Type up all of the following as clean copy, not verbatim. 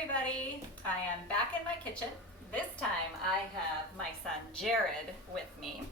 everybody. I am back in my kitchen. This time I have my son Jared with me,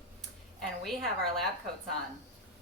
and we have our lab coats on.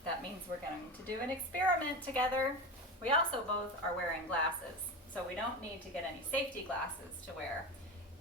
That means we're going to do an experiment together. We also both are wearing glasses, so we don't need to get any safety glasses to wear.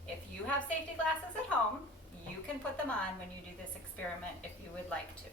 If you have safety glasses at home, you can put them on when you do this experiment if you would like to.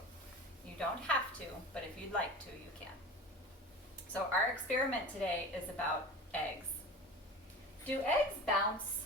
You don't have to, but if you'd like to, you can. So our experiment today is about eggs. Do eggs bounce?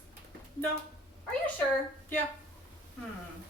No. Are you sure? Yeah.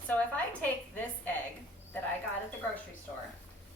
So if I take this egg that I got at the grocery store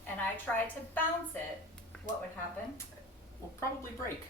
and I try to bounce it, what would happen? Will probably break.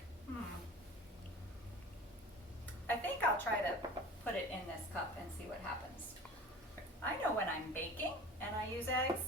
I think I'll try to put it in this cup and see what happens. I know when I'm baking and I use eggs,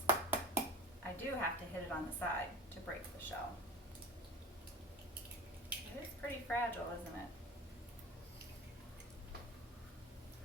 I do have to hit it on the side to break the shell. It is pretty fragile, isn't it?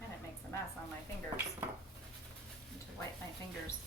And it makes a mess on my fingers. I need to wipe my fingers.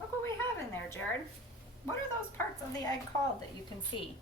Look what we have in there, Jared. What are those parts of the egg called that you can see?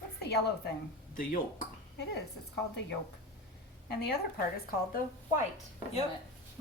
What's the yellow thing? The yolk. It is. It's called the yolk. And the other part is called the white, isn't Yep.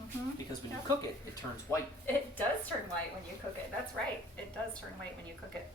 it? Because when you cook it, it turns white. It does turn white when you cook it. That's right. It does turn white when you cook it.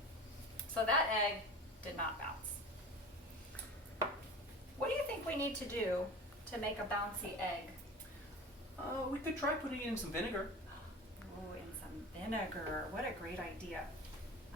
So that egg did not bounce. What do you think we need to do to make a bouncy egg? We could try putting in some vinegar. Oh, and some vinegar. What a great idea.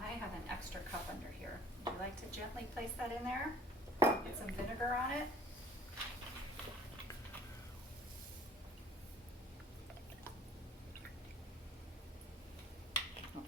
I have an extra cup under here. Would you like to gently place that in there? Get some vinegar on it.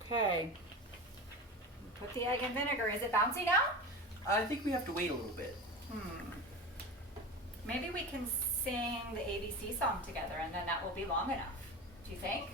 Okay. Put the egg in vinegar. Is it bouncy now? I think we have to wait a little bit. Maybe we can sing the ABC song together and then that will be long enough. Do you think?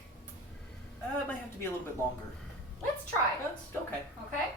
It might have to be a little bit longer. Let's try. That's okay. Okay?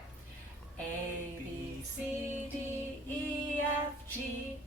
A, B, C, D, E, F, G,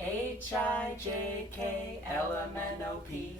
H, I, J, K, L, M, N, O, P,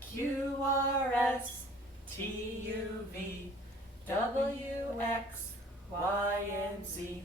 Q, R, S, T, U, V, W, X, Y, and Z.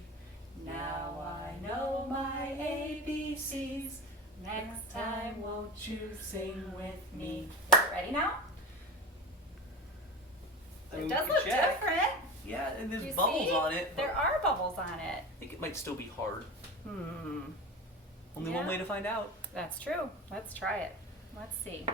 Now I know my ABCs. Next time won't you sing with me? Ready now? It does look different. Yeah, and Do you there's bubbles see? on it. There are bubbles on it. I think it might still be hard. Only Yeah. one way to find out. That's true. Let's try it. Let's see.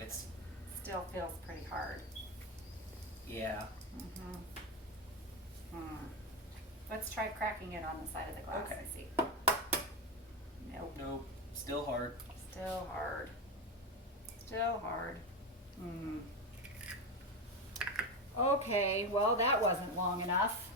It's Still feels pretty hard. yeah. Let's try cracking it on the side of the glass Okay. and see. Nope. Nope. Still hard. Still hard. Still hard. Okay, well that wasn't long enough.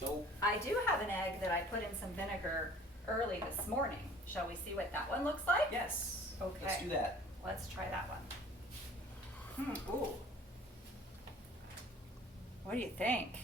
Nope. I do have an egg that I put in some vinegar early this morning. Shall we see what that one looks like? Yes. Okay. Let's do that. Let's try that one. Ooh. What do you think?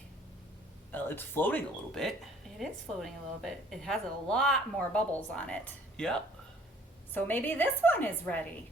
It's floating a little bit. It is floating a little bit. It has a lot more bubbles on it. Yep. So maybe this one is ready.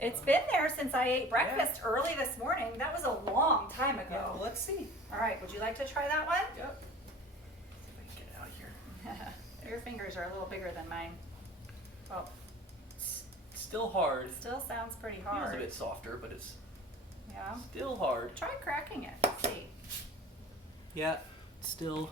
It's been there since I ate breakfast early this morning. That was a long time ago. Yeah, well, let's see. All right, would you like to try that one? Yep. See if I can get it out here. Your fingers are a little bigger than mine. Oh, Still hard. still sounds pretty Feels hard. a bit softer, but it's Yeah. still hard. Try cracking it. Let's see. Yeah. Still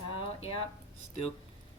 Oh, yeah.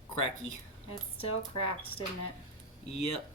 cracky. It's still cracked, didn't it? Yep.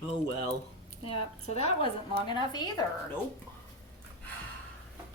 Oh well. Yeah. So that wasn't long enough either. Nope.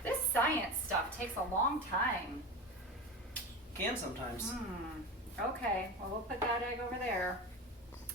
This science stuff takes a long time. Can sometimes. Okay, well, we'll put that egg over there.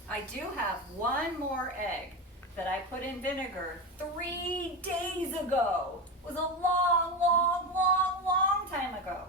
I do have one more egg that I put in vinegar 3 days ago. It was a long, long, long, long time ago.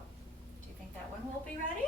Do you think that one will be ready?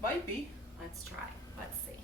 Might be. Let's try. Let's see.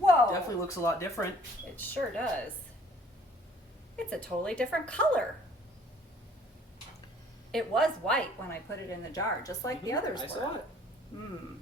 Whoa! Definitely looks a lot different. It sure does. It's a totally different color. It was white when I put it in the jar, just like the others were. I saw it. You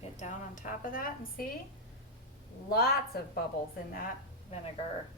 get down on top of that and see? Lots of bubbles in that vinegar.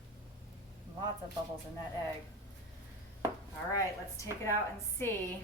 Lots of bubbles in that egg. All right, let's take it out and see.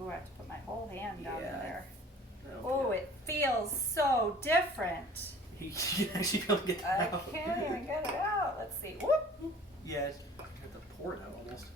Ooh, I have to put my whole hand down in Yeah. there. Okay. Oh, it feels so different. You can actually be able to get I that out. can't even get it out. Let's see. Whoop. Yeah, you have to pour it out almost.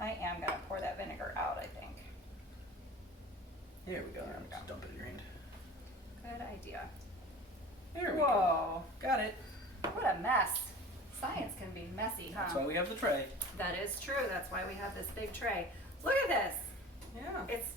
I am gonna pour that vinegar out, I think. There we go. There we Just go. dump it in your hand. Good idea. There we go. Whoa, Got it. what a mess. Science can be messy, huh? That's why we have the tray. That is true. That's why we have this big tray. Look at this. Yeah. It's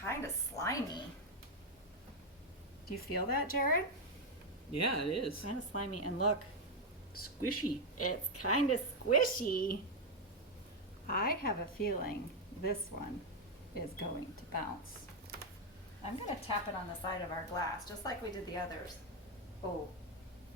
kind of slimy. Do you feel that, Jared? Yeah, it is. Kind of slimy. And look, Squishy. it's kind of squishy. I have a feeling this one is going to bounce. I'm going to tap it on the side of our glass, just like we did the others. Oh,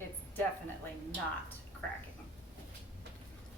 it's definitely not cracking.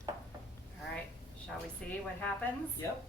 All right, shall we see what happens? Yep.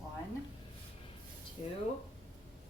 1, 2,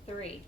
3.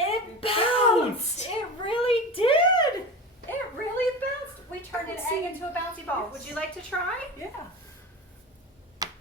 It bounced! It really did! It really bounced. We turned an egg into a bouncy ball. Would you like to try? Yeah.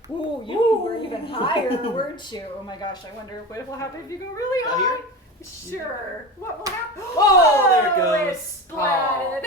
Ooh, you were even higher, weren't you? Oh my gosh, I wonder what will happen if you go really Out high. here? Sure. What will happen? Oh, there it It goes. splatted.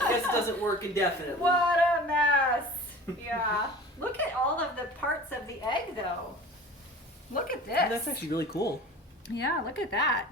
I guess it doesn't work indefinitely. What a mess. Yeah. Look at all of the parts of the egg, though. Look at this. That's actually really cool. Yeah, look at that.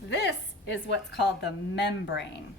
This is what's called the membrane.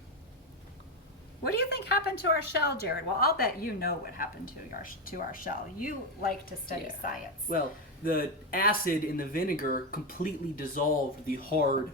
What do you think happened to our shell, Jared? Well, I'll bet you know what happened to our shell. You like to study Yeah. science. Well, the acid in the vinegar completely dissolved the hard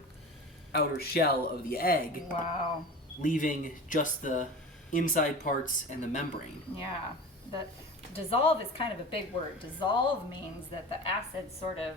outer shell of the egg, Wow. leaving just the inside parts and the membrane. Yeah. The dissolve is kind of a big word. Dissolve means that the acid sort of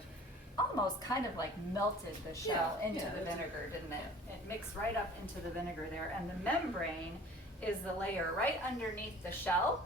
almost kind of like melted the shell Yeah, into yeah, the that's vinegar, didn't it? It mixed right up into the vinegar there. And the membrane is the layer right underneath the shell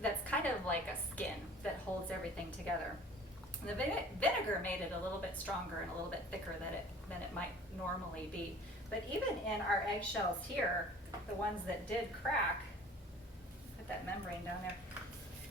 that's kind of like a skin that holds everything together. The vinegar made it a little bit stronger and a little bit thicker than it might normally be. But even in our eggshells here, the ones that did crack, put that membrane down there,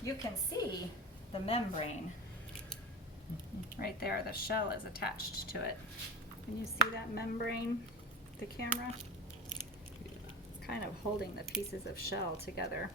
you can see the membrane. Right there, the shell is attached to it. Can you see that membrane, the camera? It's kind of holding the pieces of shell together.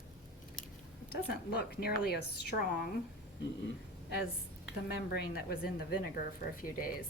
It doesn't look nearly as strong Mm-mm. as the membrane that was in the vinegar for a few days,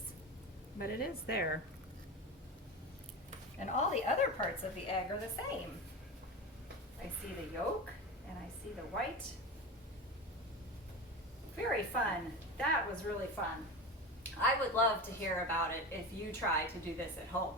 but it is there. And all the other parts of the egg are the same. I see the yolk and I see the white. Very fun. That was really fun. I would love to hear about it if you try to do this at home.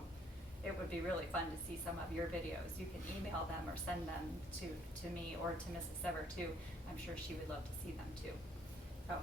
It would be really fun to see some of your videos. You can email them or send them to me or to Mrs. Sever too. I'm sure she would love to see them too. So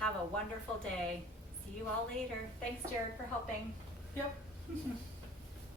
have a wonderful day. See you all later. Thanks, Jared, for helping. Yep.